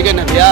ठीक है ना भैया।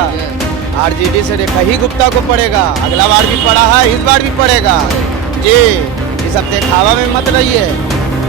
आरजेडी से रेखा ही गुप्ता को पड़ेगा, अगला बार भी पड़ा है, इस बार भी पड़ेगा जी। ये सब दिखावा में मत रहिए,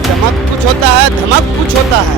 चमक कुछ होता है, धमक कुछ होता है,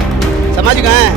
समझ गए।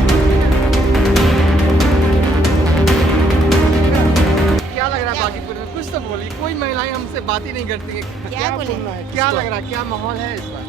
क्या लग रहा है बागीपुर में? कुछ तो बोलिए, कोई महिलाएं हमसे बात ही नहीं करती है। क्या बोले? क्या लग रहा है, क्या माहौल है इस बार?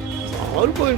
और कोई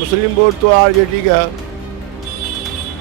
मुस्लिम वोट तो आरजेडी का।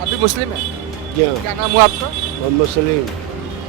अभी मुस्लिम है? जी हाँ, क्या नाम हुआ आपका? और मुस्लिम।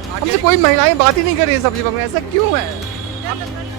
हमसे कोई महिलाएं बात ही नहीं कर रही है सब्जी बाग में, ऐसा क्यों है?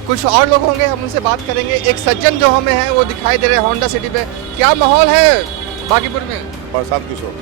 कुछ और लोग होंगे, हम उनसे बात करेंगे। एक सज्जन जो हमें है वो दिखाई दे रहे हैं होंडा सिटी पे। क्या माहौल है बागीपुर में? प्रशांत किशोर।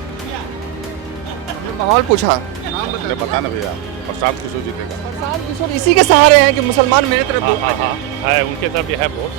हमने माहौल पूछा, नाम मुझे बताओ। पता ना भैया, प्रशांत किशोर जीतेगा। प्रशांत किशोर इसी के सहारे हैं कि मुसलमान मेरे तरफ वोट हाँ करें। है, उनके तरफ ये है वोट।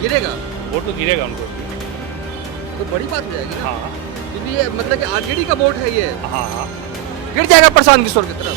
गिरेगा वोट तो गिरेगा उनको। तो बड़ी बात हो जाएगी ना, हाँ क्योंकि ये मतलब कि आरजेडी का वोट है ये। हाँ गिर जाएगा प्रशांत किशोर की तरफ।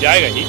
जाएगा ही।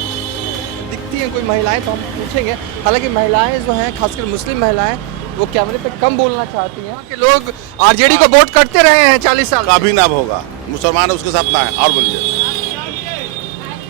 दिखती हैं कोई महिलाएं तो हम पूछेंगे। हालांकि महिलाएं जो हैं, खासकर मुस्लिम महिलाएं, वो कैमरे पे कम बोलना चाहती हैं कि लोग आरजेडी को वोट करते रहे हैं 40 साल से। कभी ना होगा, मुसलमान उसके साथ ना है। और बोलिए,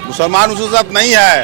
मुसलमान उसके साथ नहीं है।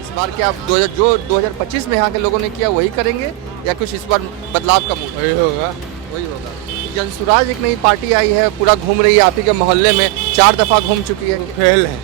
इस बार क्या आप 2025 में यहाँ के लोगों ने किया वही करेंगे, या कुछ इस बार बदलाव का मूड? वही होगा। वही होगा। जनसुराज एक नई पार्टी आई है, पूरा घूम रही है आप ही के मोहल्ले में, 4 दफा घूम चुकी है। फेल है।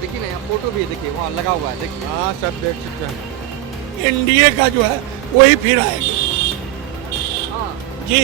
देखिए ना, यहाँ फोटो भी है, देखिए वहाँ लगा हुआ है, देखिए। हाँ सब देख चुके हैं। एनडीए का जो है वही फिर आएगा हाँ, जी।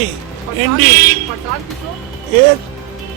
एनडीए प्रशांत किशोर ये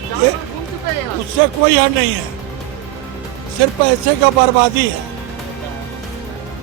4 बार घूम चुके हैं यहाँ। उससे कोई हल नहीं है, सिर्फ पैसे का बर्बादी है।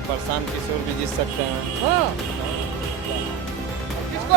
प्रशांत किशोर भी जीत सकते हैं। हाँ। किसको?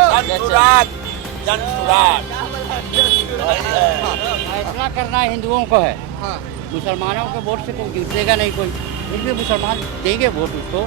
फैसला करना हिंदुओं को है, हाँ। मुसलमानों के वोट से कोई जीतेगा नहीं कोई। फिर भी मुसलमान देंगे वोट उसको।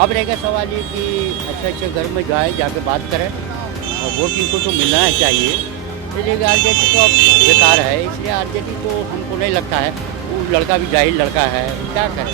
अब रहेगा सवाल ये कि अच्छे अच्छे घर में जाए, जाके बात करें, और वोट इनको तो मिलना चाहिए। इसलिए आरजेडी तो अब बेकार है, इसलिए आरजेडी तो हमको नहीं लगता है। वो लड़का भी जाहिल लड़का है, क्या करें।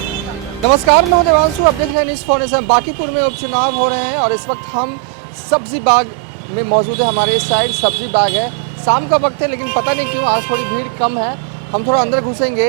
नमस्कार, मैं हूं देवांशु। आप देख रहे हैं न्यूज़ फाउंडेशन। बागीपुर में उपचुनाव हो रहे हैं और इस वक्त हम सब्जी बाग में मौजूद है। हमारे इस साइड सब्जी बाग है, शाम का वक्त है, लेकिन पता नहीं क्यों आज थोड़ी भीड़ कम है। हम थोड़ा अंदर घुसेंगे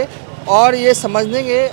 और ये समझेंगे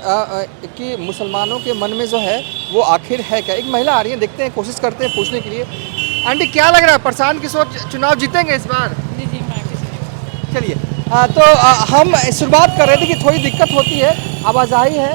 कि मुसलमानों के मन में जो है वो आखिर है क्या। एक महिला आ रही है, देखते हैं, कोशिश करते हैं पूछने के लिए। आंटी, क्या लग रहा है, प्रशांत किशोर चुनाव जीतेंगे इस बार? चलिए, तो हम शुरुआत कर रहे थे कि थोड़ी दिक्कत होती है, आवाजाही है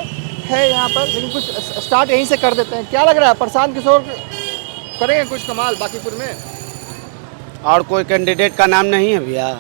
यहाँ पर, लेकिन कुछ स्टार्ट यहीं से कर देते हैं। क्या लग रहा है, प्रशांत किशोर करेंगे कुछ कमाल बागीपुर में? और कोई कैंडिडेट का नाम नहीं है भैया,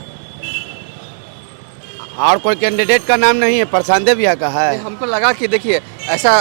और कोई कैंडिडेट का नाम नहीं है, प्रशांत भैया का है। हमको लगा कि देखिए ऐसा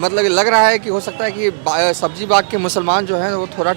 मतलब लग रहा है कि हो सकता है कि सब्जी बाग के मुसलमान जो हैं वो थोड़ा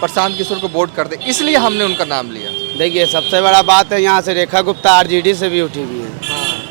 प्रशांत किशोर को वोट कर दे, इसलिए हमने उनका नाम लिया। देखिए सबसे बड़ा बात है, यहाँ से रेखा गुप्ता आरजेडी से भी उठी हुई है,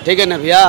ठीक है ना भैया।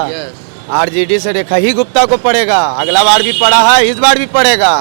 आरजेडी से रेखा ही गुप्ता को पड़ेगा, अगला बार भी पड़ा है, इस बार भी पड़ेगा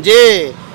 जी।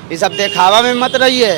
ये सब दिखावा में मत रहिए,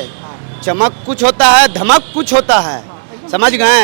चमक कुछ होता है, धमक कुछ होता है, समझ गए।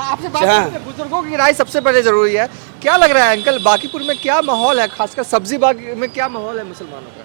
आपसे बात करते हैं, बुजुर्गों की राय सबसे पहले जरूरी है। क्या लग रहा है अंकल, बागीपुर में क्या माहौल है, खासकर सब्जी बाग में क्या माहौल है मुसलमानों का?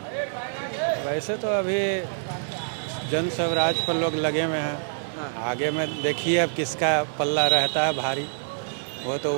वैसे तो अभी जन स्वराज पर लोग लगे हुए हैं, आगे में देखिए अब किसका पल्ला रहता है भारी, वो तो।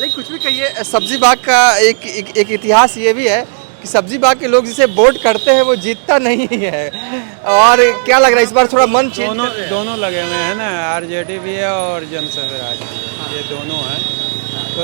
नहीं, कुछ भी कहिए, सब्जी बाग का एक इतिहास ये भी है कि सब्जी बाग के लोग जिसे वोट करते हैं वो जीतता नहीं है। और क्या लग रहा है इस बार थोड़ा मन चेंज? दोनों लगे हुए हैं ना, आरजेडी भी है और जन स्वराज भी है, ये दोनों हैं।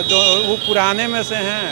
तो वो पुराने में से हैं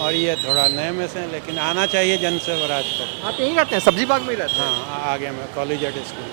और ये थोड़ा नए में से हैं, लेकिन आना चाहिए जन स्वराज को। आप यहीं रहते हैं, सब्जी बाग में ही रहते हैं? हाँ, आगे में कॉलेजिएट स्कूल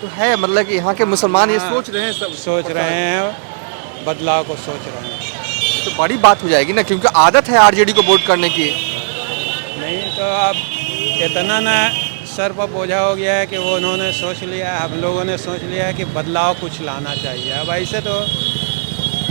तो है, मतलब कि यहाँ के मुसलमान ये सोच रहे हैं, सब सोच रहे हैं, बदलाव को सोच रहे हैं। तो बड़ी बात हो जाएगी ना, क्योंकि आदत है आरजेडी को वोट करने की। नहीं तो अब इतना ना सर पर बोझा हो गया है कि वो उन्होंने सोच लिया, हम लोगों ने सोच लिया है कि बदलाव कुछ लाना चाहिए। अब ऐसे तो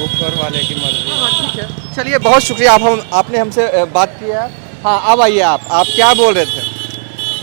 ऊपर वाले की मर्जी। ठीक है, चलिए, बहुत शुक्रिया, आपने हमसे बात किया। हाँ, अब आइए, आप क्या बोल रहे थे?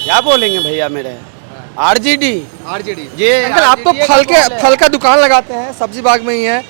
क्या बोलेंगे भैया मेरे, आरजेडी जी। अंकल, आप तो फल का दुकान लगाते हैं, सब्जी बाग में ही है,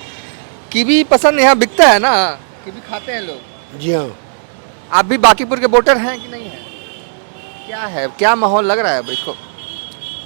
कीवी पसंद यहाँ बिकता है ना, कीवी खाते हैं लोग? जी हाँ। आप भी बागीपुर के वोटर हैं कि नहीं है? क्या है, क्या माहौल लग रहा है भाई को?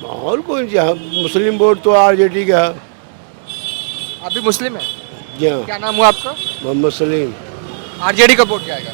माहौल कोई मुस्लिम वोट तो आरजेडी का। आप भी मुस्लिम हैं? जी हाँ। क्या नाम हुआ आपका? मोहम्मद सलीम। आरजेडी का वोट जाएगा।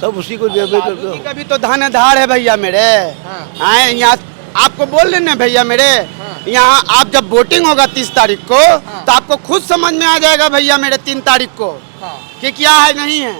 सब उसी को देवे लालू तो जी का भी तो धानेदार है भैया मेरे। हाँ। हाँ, यहाँ आपको बोल रहे ना भैया मेरे, हाँ। यहाँ आप जब वोटिंग होगा 30 तारीख को, तो आपको खुद समझ में आ जाएगा भैया मेरे 3 तारीख को हाँ। कि क्या है नहीं है।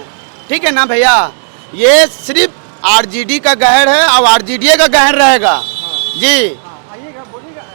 ठीक है ना भैया, ये सिर्फ आरजेडी का गहर है और आरजेडी का गहर रहेगा जी। आइएगा, बोलिएगा।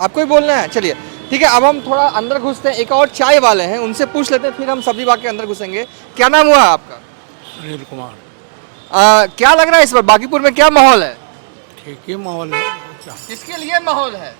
आपको ही बोलना है, चलिए ठीक है। अब हम थोड़ा अंदर घुसते हैं, एक और चाय वाले हैं, उनसे पूछ लेते हैं, फिर हम सब्जी बाग के अंदर घुसेंगे। क्या नाम हुआ आपका? सुनील कुमार। क्या लग रहा है इस बार बांकीपुर में क्या माहौल है? ठीक ही माहौल है। क्या किसके लिए माहौल है?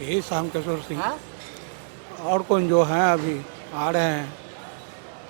यही शाम किशोर सिंह। हाँ? और कौन जो हैं अभी आ रहे हैं?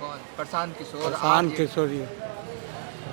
कौन? प्रशांत किशोर। प्रशांत किशोर जी।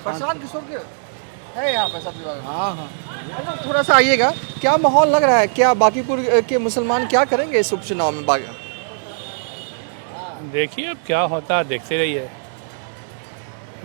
प्रशांत किशोर के है यहाँ पे सब्जी बाग में। हाँ हाँ। अच्छा, थोड़ा सा आइएगा, क्या माहौल लग रहा है? क्या बांकीपुर के मुसलमान क्या करेंगे इस उपचुनाव में? देखिए अब क्या होता है, देखते रहिए।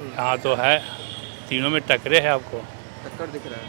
यहाँ तो है, तीनों में टकरे है आपको। टक्कर दिख रहा है।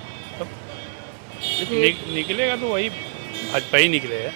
निकलेगा तो वही भाजपा ही निकलेगा,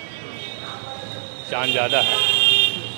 चांद ज़्यादा है।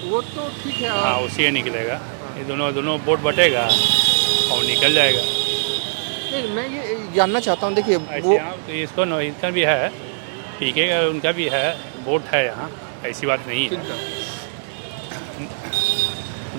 वो तो ठीक है। हाँ, उसी का निकलेगा। ये दोनों वोट बटेगा और निकल जाएगा। नहीं, मैं ये जानना चाहता हूँ, देखिए ऐसे वो यहाँ तो इसको इनका भी है, पीके का उनका भी है, वोट है यहाँ, ऐसी बात नहीं है।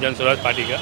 जन स्वराज पार्टी का।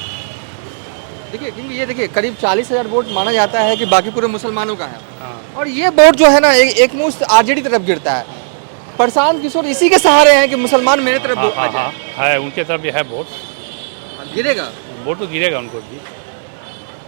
देखिए, क्योंकि ये देखिए करीब 40,000 वोट माना जाता है कि बांकीपुर में मुसलमानों का है, हाँ, और ये वोट जो है ना एक मुश्त आरजेडी तरफ गिरता है। प्रशांत किशोर इसी के सहारे हैं कि मुसलमान मेरे तरफ हाँ, वोट हाँ, आ जाए। हाँ, है, उनके तरफ भी है वोट। गिरेगा वोट तो गिरेगा उनको भी।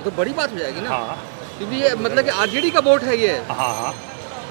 तो बड़ी बात हो जाएगी ना, हाँ क्योंकि ये मतलब कि आरजेडी का वोट है, ये हाँ हाँ,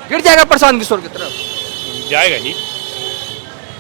गिर जाएगा प्रशांत किशोर की तरफ। जाएगा ही।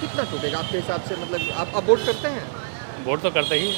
कितना टूटेगा आपके हिसाब से? मतलब आप वोट करते हैं? वोट तो करते ही।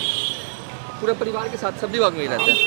पूरे परिवार के साथ सब्जी बाग में ही रहते हैं?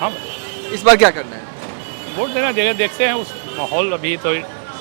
हाँ, इस बार क्या करना है? वोट देना देगा, देखते हैं उस माहौल, अभी तो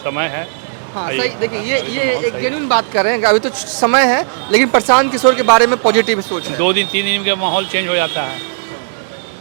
समय है। हाँ अभी- सही। देखिए ये माहौल एक सही। जेन्युइन बात कर रहे हैं कि अभी तो समय है, लेकिन प्रशांत किशोर के बारे में पॉजिटिव सोच रहे हैं। 2 दिन 3 दिन का माहौल चेंज हो जाता है।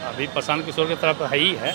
अभी प्रशांत किशोर की तरफ है ही है,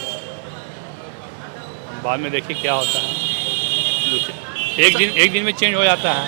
बाद में देखिए क्या होता है। एक दिन में चेंज हो जाता है।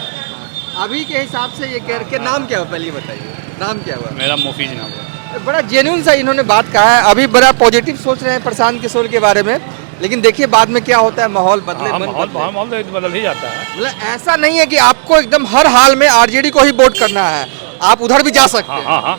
अभी के हिसाब से ये कह के नाम क्या हुआ, पहले ये बताइए, नाम क्या हुआ? मेरा मुफीज नाम है। बड़ा जेन्युइन सा इन्होंने बात कहा है, अभी बड़ा पॉजिटिव सोच रहे हैं प्रशांत किशोर के बारे में, लेकिन देखिए बाद में क्या होता है, माहौल बदले, हाँ, मन माहौल बदले। माहौल तो बदल ही जाता है। मतलब ऐसा नहीं है कि आपको एकदम हर हाल में आरजेडी को ही वोट करना है, आप उधर भी जा सकते हाँ हैं। हाँ हाँ,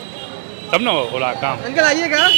तब ना हो रहा काम। अंकल आइएगा,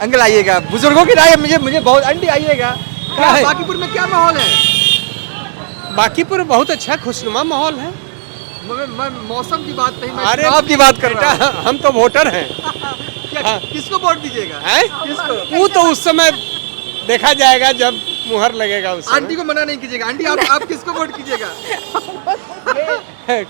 अंकल आइएगा, बुजुर्गों की राय मुझे बहुत। आंटी आइएगा, क्या बांकीपुर में क्या माहौल है? बांकीपुर बहुत अच्छा खुशनुमा माहौल है। मैं मौसम की बात नहीं, मैं अरे चुनाव की बात कर रहा हूँ। हम तो वोटर हैं। क्या- किसको वोट दीजिएगा? किसको? वो तो उस समय देखा जाएगा जब मुहर लगेगा उस आंटी को मना नहीं कीजिएगा। आंटी आप किसको वोट कीजिएगा?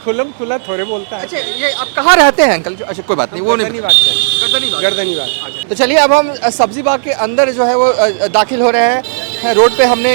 खुलम खुला थोड़े बोलता है। अच्छा, ये आप कहाँ रहते हैं अंकल? अच्छा कोई बात नहीं, वो नहीं। गर्दनी बात करें। गर्दनी बात। गर्दनी बात। तो चलिए अब हम सब्जी बाग के अंदर जो है वो दाखिल हो रहे हैं। रोड पे हमने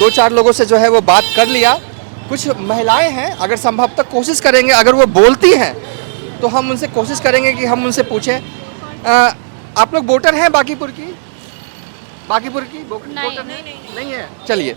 2-4 लोगों से जो है वो बात कर लिया। कुछ महिलाएं हैं, अगर संभवतः कोशिश करेंगे, अगर वो बोलती हैं तो हम उनसे कोशिश करेंगे कि हम उनसे पूछें, आप लोग वोटर हैं बांकीपुर की? बांकीपुर की वोटर नहीं है। चलिए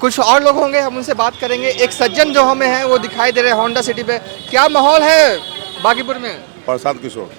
कुछ और लोग होंगे, हम उनसे बात करेंगे। एक सज्जन जो हमें हैं वो दिखाई दे रहे हैं होंडा सिटी पे। क्या माहौल है बांकीपुर में? प्रशांत किशोर।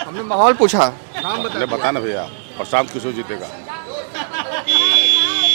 हमने माहौल पूछा, नाम ने बता ना भैया, प्रशांत किशोर जीतेगा।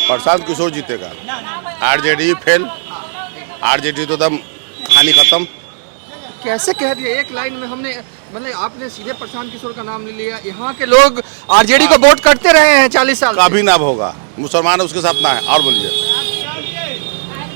प्रशांत किशोर जीतेगा। आरजेडी फेल, आरजेडी तो एकदम कहानी खत्म। कैसे कह दिया एक लाइन में? हमने मतलब आपने सीधे प्रशांत किशोर का नाम ले लिया। यहाँ के लोग आरजेडी को वोट करते रहे हैं 40 साल से। कभी ना होगा। मुसलमान उसके साथ ना है। और बोलिए,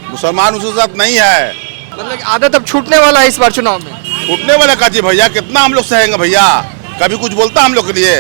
मुसलमान उसके साथ नहीं है। मतलब आदत अब छूटने वाला है इस बार चुनाव में। उठने वाला काजी भैया, कितना हम लोग सहेंगे भैया। कभी कुछ बोलता हम लोग के लिए,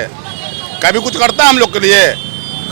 कभी कुछ करता हम लोग के लिए।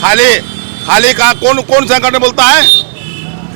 खाली का कौन संकट में बोलता है?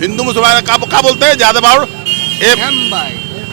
हिंदू मुसलमान का बोलते हैं ज्यादा बार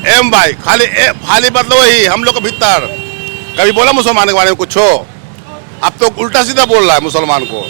एम भाई, खाली मतलब वही हम लोग के भीतर। कभी बोला मुसलमान के बारे में कुछ हो? अब तो उल्टा सीधा बोल रहा है मुसलमान को।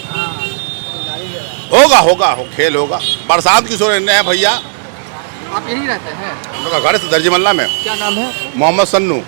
होगा खेल होगा। प्रशांत किशोर है भैया। आप यही रहते हैं? हम लोग का घर है दर्जी मल्ला में। क्या नाम है? मोहम्मद सन्नू।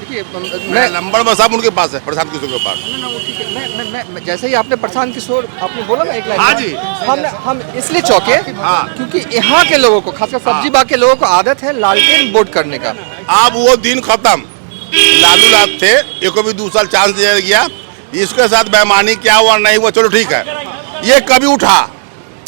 देखिए मैं नंबर बस साहब उनके पास है, प्रशांत किशोर के पास। वो ठीक है। मैं जैसे ही आपने प्रशांत किशोर आपने बोला ना एक लाइन, हाँ जी। हम इसलिए चौंके हाँ। क्योंकि यहाँ के लोगों को, खासकर सब्जी बाग के लोगों को आदत है लालटेन वोट करने का। अब वो दिन खत्म। लालू लाल थे, एक को भी 2 साल चांस दिया गया, इसके साथ बेईमानी क्या हुआ नहीं हुआ चलो ठीक है, ये कभी उठा,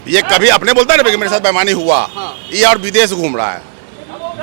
ये कभी अपने बोलता है ना कि मेरे साथ बेईमानी हुआ, ये और विदेश घूम रहा है,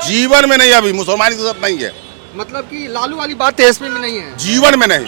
जीवन में नहीं, अभी मुसलमान के साथ नहीं है, मतलब कि लालू वाली बात तेजस्वी में नहीं है, जीवन में नहीं।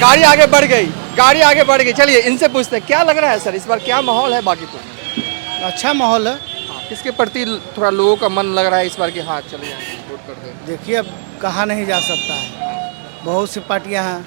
गाड़ी आगे बढ़ गई, गाड़ी आगे बढ़ गई। चलिए इनसे पूछते हैं क्या लग रहा है सर, इस बार क्या माहौल है बागीपुर में? अच्छा माहौल है। किसके प्रति थोड़ा लोगों का मन लग रहा है इस बार कि हाँ चले जाए वोट कर दें? देखिए अब कहा नहीं जा सकता है, बहुत सी पार्टियां हैं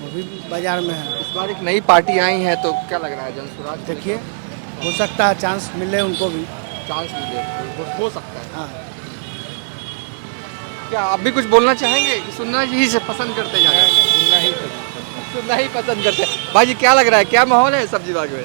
वो भी बाजार में है। इस बार एक नई पार्टी आई है तो क्या लग रहा है जनसुराज? देखिए हो सकता है चांस मिले उनको भी, चांस मिले हो सकता है। हाँ। क्या आप भी कुछ बोलना चाहेंगे कि सुनना ही से पसंद करते जाए? सुनना ही पसंद करते हैं। भाई जी क्या लग रहा है, क्या माहौल है सब्जी बाग में?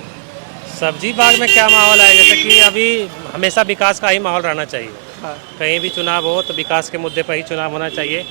सब्जी बाग में क्या माहौल है, जैसे कि अभी हमेशा विकास का ही माहौल रहना चाहिए। हाँ। कहीं भी चुनाव हो तो विकास के मुद्दे पर ही चुनाव होना चाहिए,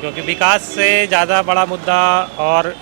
क्योंकि विकास से ज़्यादा बड़ा मुद्दा और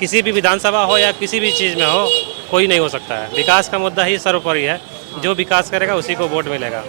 किसी भी विधानसभा हो या किसी भी चीज़ में हो कोई नहीं हो सकता है। विकास का मुद्दा ही सर्वोपरि है, जो विकास करेगा उसी को वोट मिलेगा।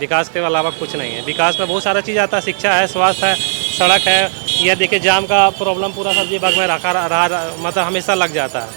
विकास के अलावा कुछ नहीं है। विकास में बहुत सारा चीज़ आता है, शिक्षा है, स्वास्थ्य है, सड़क है। यह देखिए जाम का प्रॉब्लम पूरा सब्जी बाग में रहा मतलब हमेशा लग जाता है,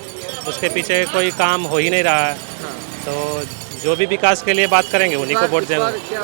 उसके पीछे कोई काम हो ही नहीं रहा है। तो जो भी विकास के लिए बात करेंगे उन्हीं को वोट देंगे। क्या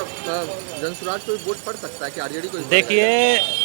जनसुराज को वोट पड़ सकता है कि आरजेडी को? देखिए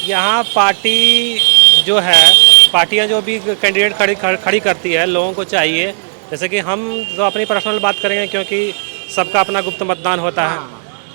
यहाँ पार्टी जो है, पार्टियाँ जो भी कैंडिडेट खड़ी करती है, लोगों को चाहिए, जैसे कि हम तो अपनी पर्सनल बात करेंगे क्योंकि सबका अपना गुप्त मतदान होता है,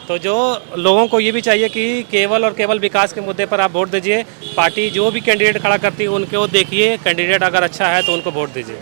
तो जो लोगों को ये भी चाहिए कि केवल और केवल विकास के मुद्दे पर आप वोट दीजिए। पार्टी जो भी कैंडिडेट खड़ा करती है उनको देखिए, कैंडिडेट अगर अच्छा है तो उनको वोट दीजिए।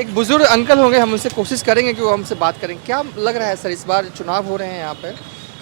एक बुजुर्ग अंकल होंगे, हम उनसे कोशिश करेंगे कि वो हमसे बात करें। क्या लग रहा है सर, इस बार चुनाव हो रहे हैं यहाँ पे,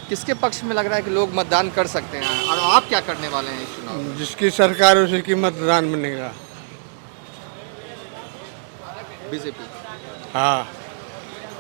किसके पक्ष में लग रहा है कि लोग मतदान कर सकते हैं, और आप क्या करने वाले हैं इस चुनाव में? जिसकी सरकार है उसी की मतदान बनेगा। बीजेपी। हाँ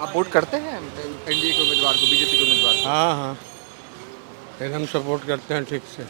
आप वोट करते हैं एनडीए के उम्मीदवार को, बीजेपी के उम्मीदवार को? हाँ हाँ एकदम सपोर्ट करते हैं ठीक से।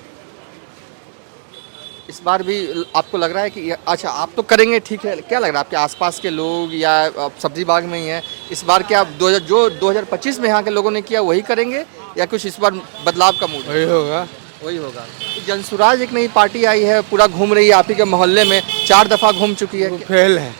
इस बार भी आपको लग रहा है कि अच्छा आप तो करेंगे, ठीक है, क्या लग रहा है आपके आसपास के लोग या आप सब्जी बाग में ही हैं, इस बार क्या आप 2025 में यहाँ के लोगों ने किया वही करेंगे या कुछ इस बार बदलाव का मूड? वही होगा। वही होगा। जनसुराज एक नई पार्टी आई है, पूरा घूम रही है आप ही के मोहल्ले में, 4 दफ़ा घूम चुकी है। फेल है।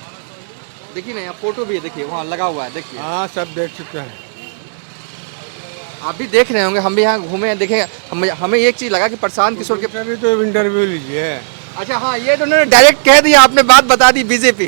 देखिए ना यहाँ फोटो भी है, देखिए वहाँ लगा हुआ है, देखिए। हाँ सब देख चुके हैं। आप भी देख रहे होंगे, हम भी यहाँ घूमे हैं, देखें। हमें एक चीज़ लगा कि प्रशांत किशोर के अभी तो इंटरव्यू लीजिए। अच्छा हाँ, ये तो उन्होंने डायरेक्ट कह दिया, आपने बात बता दी बीजेपी।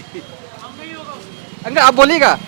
अंकल आप बोलिएगा,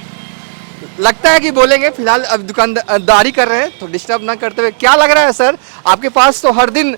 लगता है कि बोलेंगे, फिलहाल अब दुकानदारी कर रहे हैं तो डिस्टर्ब ना करते हुए। क्या लग रहा है सर, आपके पास तो हर दिन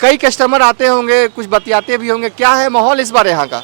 कई कस्टमर आते होंगे, कुछ बतियाते भी होंगे, क्या है माहौल इस बार यहाँ का?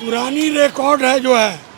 पुरानी रिकॉर्ड है जो है,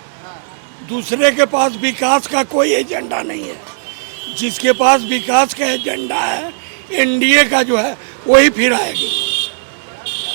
दूसरे के पास विकास का कोई एजेंडा नहीं है। जिसके पास विकास का एजेंडा है, एनडीए का जो है वही फिर आएगी।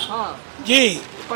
हाँ जी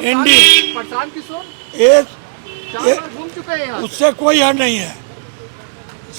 एनडीए प्रशांत किशोर ये 4 बार घूम चुके हैं यहाँ। उससे कोई हल नहीं है,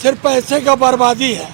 सिर्फ पैसे का बर्बादी है।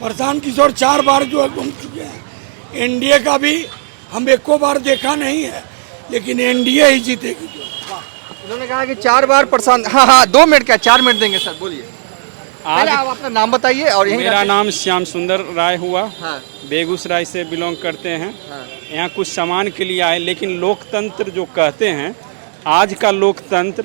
प्रशांत किशोर 4 बार जो है घूम चुके हैं। एनडीए का भी हम एको बार देखा नहीं है, लेकिन एनडीए ही जीतेगी। उन्होंने कहा कि 4 बार प्रशांत। हाँ हाँ 2 मिनट क्या, 4 मिनट देंगे सर, बोलिए। पहले आप अपना नाम बताइए। और मेरा नाम श्याम सुंदर राय हुआ। हाँ। बेगूसराय से बिलोंग करते हैं। हाँ। यहाँ कुछ सामान के लिए आए, लेकिन लोकतंत्र जो कहते हैं, आज का लोकतंत्र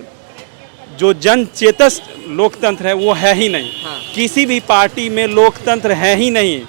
जो जन चेतस लोकतंत्र है वो है ही नहीं। हाँ। किसी भी पार्टी में लोकतंत्र है ही नहीं।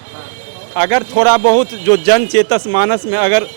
अगर थोड़ा बहुत जो जन चेतस मानस में अगर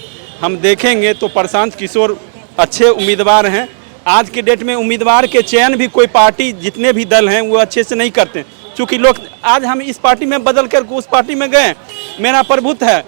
हम देखेंगे तो प्रशांत किशोर अच्छे उम्मीदवार हैं। आज के डेट में उम्मीदवार के चयन भी कोई पार्टी, जितने भी दल हैं वो अच्छे से नहीं करते, क्योंकि लोग आज हम इस पार्टी में बदल कर उस पार्टी में गए, मेरा प्रभुत्व है,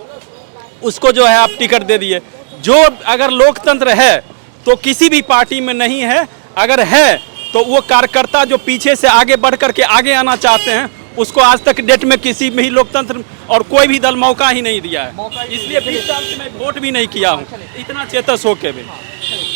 उसको जो है आप टिकट दे दिए। जो अगर लोकतंत्र है तो किसी भी पार्टी में नहीं है, अगर है तो वो कार्यकर्ता जो पीछे से आगे बढ़ करके आगे आना चाहते हैं, उसको आज तक डेट में किसी में ही लोकतंत्र और कोई भी दल मौका ही नहीं दिया है। इसलिए 20 साल से मैं वोट भी नहीं किया हूँ, इतना चेतस होके भी।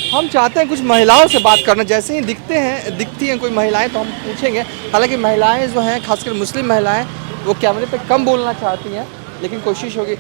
हम चाहते हैं कुछ महिलाओं से बात करना, जैसे ही दिखती हैं कोई महिलाएं तो हम पूछेंगे। हालांकि महिलाएं जो हैं, खासकर मुस्लिम महिलाएं, वो कैमरे पे कम बोलना चाहती हैं, लेकिन कोशिश होगी।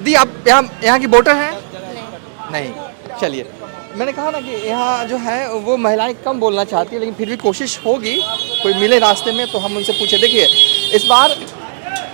दी आप यहाँ की वोटर हैं? नहीं। चलिए, मैंने कहा ना कि यहाँ जो है वो महिलाएं कम बोलना चाहती हैं, लेकिन फिर भी कोशिश होगी, कोई मिले रास्ते में तो हम उनसे पूछे। देखिए इस बार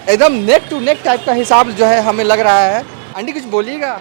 एकदम नेक टू नेक टाइप का हिसाब जो है हमें लग रहा है। आंटी कुछ बोलिएगा,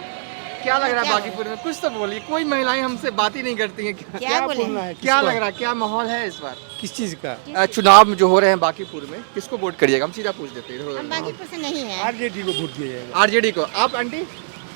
क्या लग रहा है बागीपुर में? कुछ तो बोलिए, कोई महिलाएं हमसे बात ही नहीं करती हैं। क्या बोलना है, क्या लग रहा है, क्या माहौल है इस बार? किस चीज़ का? चुनाव जो हो रहे हैं बागीपुर में, किसको वोट करिएगा? हम सीधा पूछ देते हैं। हम बागीपुर से नहीं है, आरजेडी को वोट दिया जाएगा। आरजेडी को। आप आंटी?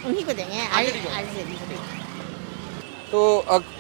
उन्हीं को देंगे, आरजेडी को। तो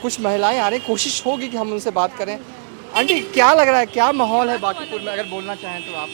कुछ महिलाएं आ रही, कोशिश होगी कि हम उनसे बात करें। आंटी क्या लग रहा है, क्या माहौल है बागीपुर में, अगर बोलना चाहें तो आप?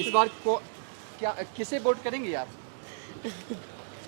इस बार को क्या किसे वोट करेंगी आप?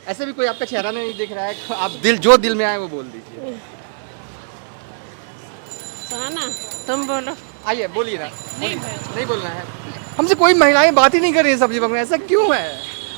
ऐसे भी कोई आपका चेहरा नहीं दिख रहा है, आप जो दिल में आए वो बोल दीजिए। सुना, तुम बोलो। आइए बोलिए ना। नहीं बोलना है। हमसे कोई महिलाएं बात ही नहीं कर रही है सब्जी बाग में, ऐसा क्यों है?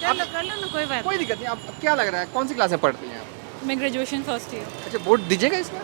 कर लो ना, कोई बात। कोई दिक्कत नहीं। आप क्या लग रहा है, कौन सी क्लास में पढ़ती हैं आप? मैं ग्रेजुएशन फर्स्ट ईयर। अच्छा, वोट दीजिएगा इसमें?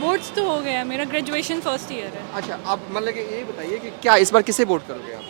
वोट्स तो हो गया, मेरा ग्रेजुएशन फर्स्ट ईयर है। अच्छा, आप मतलब कि ये बताइए कि क्या इस बार किसे वोट करोगे आप?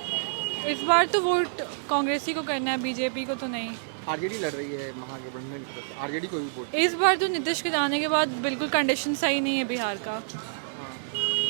इस बार तो वोट कांग्रेस ही को करना है, बीजेपी को तो नहीं। आरजेडी लड़ रही है महागठबंधन की तरफ, आरजेडी को भी वोट। इस बार तो नीतीश के जाने के बाद बिल्कुल कंडीशन सही नहीं है बिहार का,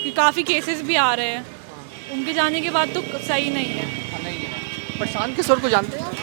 कि काफ़ी केसेस भी आ रहे हैं। उनके जाने के बाद तो सही नहीं है। प्रशांत किशोर को जानते हैं आप?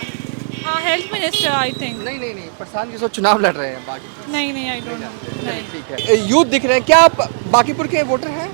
हाँ, हेल्थ मिनिस्टर आई थिंक। नहीं, प्रशांत किशोर चुनाव लड़ रहे हैं बाकी। नहीं, आई डोंट नो। नहीं, ठीक है। यूथ दिख रहे हैं, क्या आप बागीपुर के वोटर हैं?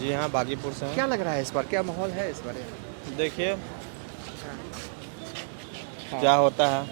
जी हाँ, बागीपुर से। क्या लग रहा है इस बार, क्या माहौल है इस बार? देखिए क्या होता है,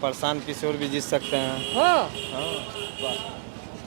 प्रशांत किशोर भी जीत सकते हैं। हाँ,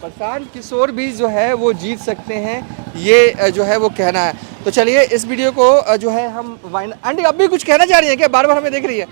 प्रशांत किशोर भी जो है वो जीत सकते हैं, ये जो है वो कहना है। तो चलिए इस वीडियो को जो है हम आंटी अब भी कुछ कहना चाह रही है क्या? बार बार हमें देख रही है।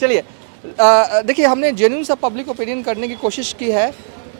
चलिए देखिए, हमने जेन्युइन सा पब्लिक ओपिनियन करने की कोशिश की है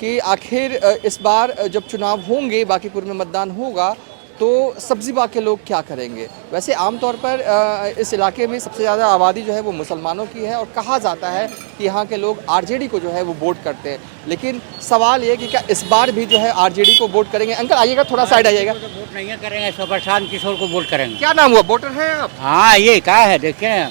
कि आखिर इस बार जब चुनाव होंगे, बागीपुर में मतदान होगा, तो सब्जी बाग के लोग क्या करेंगे। वैसे आमतौर पर इस इलाके में सबसे ज़्यादा आबादी जो है वो मुसलमानों की है, और कहा जाता है कि यहाँ के लोग आरजेडी को जो है वो वोट करते हैं। लेकिन सवाल ये कि क्या इस बार भी जो है आरजेडी को वोट करेंगे? अंकल आइएगा, थोड़ा साइड आइएगा। वोट नहीं करेंगे, सब प्रशांत किशोर को वोट करेंगे। क्या नाम हुआ, वोटर हैं आप? हाँ, ये क्या है, देखिए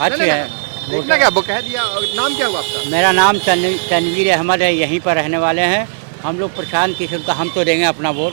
अच्छे है। देखना क्या, वो कह दिया। नाम क्या हुआ आपका? मेरा नाम तनवीर अहमद है, यहीं पर रहने वाले हैं हम लोग। प्रशांत किशोर का हम तो देंगे अपना वोट,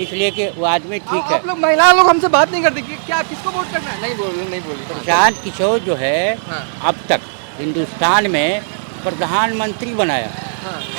इसलिए कि वो आदमी ठीक है। आप लोग महिला लोग हमसे बात नहीं करते कि क्या किसको वोट करना है? नहीं बोल। प्रशांत किशोर जो है अब तक हिंदुस्तान में प्रधानमंत्री बनाया,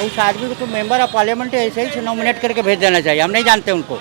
उस आदमी को तो मेंबर ऑफ पार्लियामेंट ऐसे ही नॉमिनेट करके भेज देना चाहिए। हम नहीं जानते उनको,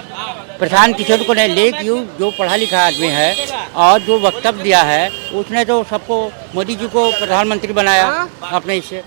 प्रशांत किशोर को नहीं। लेकिन जो पढ़ा लिखा आदमी है और जो वक्तव्य दिया है, उसने तो सबको, मोदी जी को प्रधानमंत्री बनाया अपने इससे।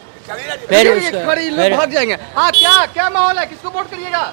फिर भाग जाएंगे। हाँ, क्या माहौल है, किसको वोट करिएगा?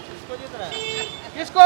किसको?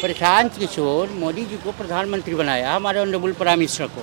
प्रशांत किशोर मोदी जी को प्रधानमंत्री बनाया, हमारे ऑनरेबल प्राइम मिनिस्टर को।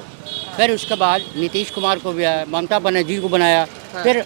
फिर उसके बाद नीतीश कुमार को भी आया, ममता बनर्जी को बनाया। फिर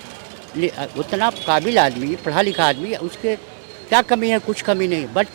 उतना काबिल आदमी, पढ़ा लिखा आदमी, उसके क्या कमी है? कुछ कमी नहीं। बट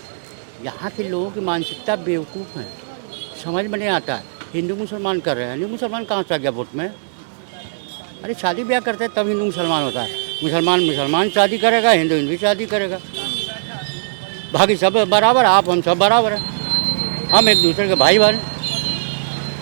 यहाँ के लोगों की मानसिकता बेवकूफ़ है, समझ में नहीं आता है। हिंदू मुसलमान कर रहे हैं, हिंदू मुसलमान कहाँ से आ गया वोट में? अरे शादी ब्याह करते हैं तब हिंदू मुसलमान होता है। मुसलमान शादी करेगा, हिंदू शादी करेगा, बाकी सब बराबर। आप हम सब बराबर हैं, हम एक दूसरे के भाई बहन।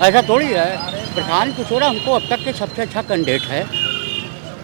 ऐसा थोड़ी है। प्रशांत किशोर हमको अब तक के सबसे अच्छा कैंडिडेट है,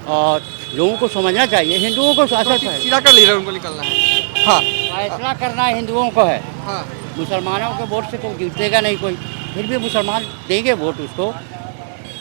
और लोगों को समझना चाहिए, हिंदुओं को सीधा कर लीजिए, उनको निकलना है। हाँ, फैसला करना हिंदुओं को है। हाँ, मुसलमानों के वोट से तो जीतेगा नहीं कोई, फिर भी मुसलमान देंगे वोट उसको।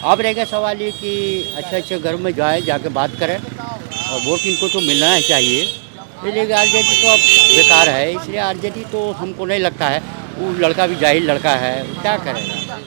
अब रहेगा सवाल ये कि अच्छे घर में जाके बात करें, और वोट इनको तो मिलना चाहिए। इसलिए आरजेडी तो अब बेकार है, इसलिए आरजेडी तो हमको नहीं लगता है। वो लड़का भी जाहिल लड़का है, क्या करेगा?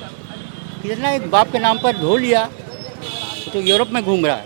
कितना एक बाप के नाम पर ढो लिया, तो यूरोप में घूम रहा है।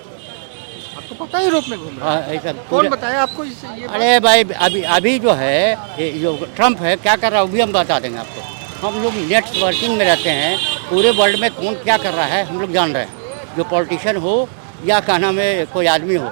आपको पता है यूरोप में घूम रहा है? ऐसा कौन बताया आपको ये? अरे भाई, अभी जो है जो ट्रम्प है क्या कर रहा है वो भी हम बता देंगे आपको। हम लोग नेटवर्किंग में रहते हैं, पूरे वर्ल्ड में कौन क्या कर रहा है हम लोग जान रहे हैं। जो पॉलिटिशियन हो या क्या नाम है कोई आदमी हो,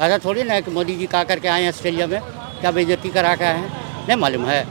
ऐसा थोड़ी ना है कि मोदी जी क्या करके आए हैं ऑस्ट्रेलिया में, क्या बेइज्जती करा के आए हैं, नहीं मालूम है,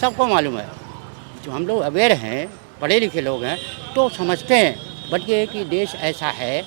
सबको मालूम है। जो हम लोग अवेयर हैं, पढ़े लिखे लोग हैं, तो समझते हैं। बट ये कि देश ऐसा है,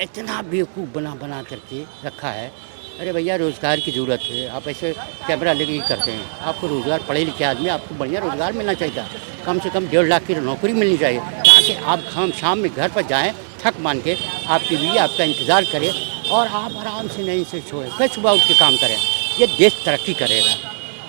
इतना बेवकूफ़ बना करके रखा है अरे भैया रोज़गार की ज़रूरत है, आप ऐसे कैमरा लेके ही करते हैं। आपको रोज़गार, पढ़े लिखे आदमी, आपको बढ़िया रोज़गार मिलना चाहिए था। कम से कम 1.5 लाख की नौकरी मिलनी चाहिए, ताकि आप शाम में घर पर जाएं थक मान के, आपकी बीवी आपका इंतज़ार करे और आप आराम से नहीं से सोए, फिर सुबह उठ के काम करें। ये देश तरक्की करेगा।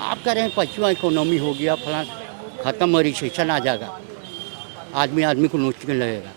आप कह रहे हैं पश्चिमा इकोनॉमी हो गया, फलां ख़त्म, और रिसेशन आ जाएगा, आदमी को नोचने लगेगा।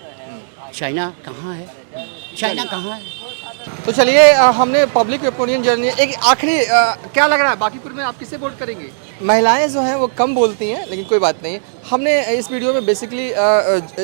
चाइना कहाँ है? चाइना कहाँ है? तो चलिए हमने पब्लिक ओपिनियन जर्नी एक आखिरी क्या लग रहा है बाकीपुर में आप किसे वोट करेंगे? महिलाएं जो हैं वो कम बोलती हैं, लेकिन कोई बात नहीं। हमने इस वीडियो में बेसिकली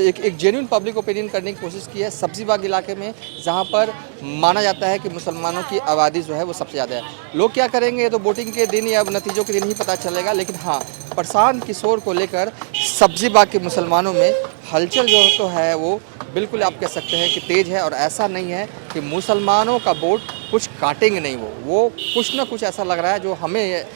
एक जेन्युइन पब्लिक ओपिनियन करने की कोशिश की है सब्जी बाग इलाके में, जहां पर माना जाता है कि मुसलमानों की आबादी जो है वो सबसे ज़्यादा है। लोग क्या करेंगे तो वोटिंग के दिन या नतीजों के दिन ही पता चलेगा, लेकिन हाँ, प्रशांत किशोर को लेकर सब्जी बाग के मुसलमानों में हलचल जो तो है वो बिल्कुल आप कह सकते हैं कि तेज़ है। और ऐसा नहीं है कि मुसलमानों का वोट कुछ काटेंगे नहीं, वो कुछ ना कुछ ऐसा लग रहा है जो हमें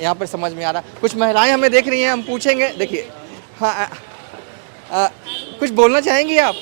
यहाँ पर समझ में आ रहा है। कुछ महिलाएं हमें देख रही हैं, हम पूछेंगे। देखिए, हाँ, कुछ बोलना चाहेंगी आप?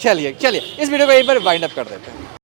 चलिए इस वीडियो को यहीं पर वाइंड अप कर देते हैं।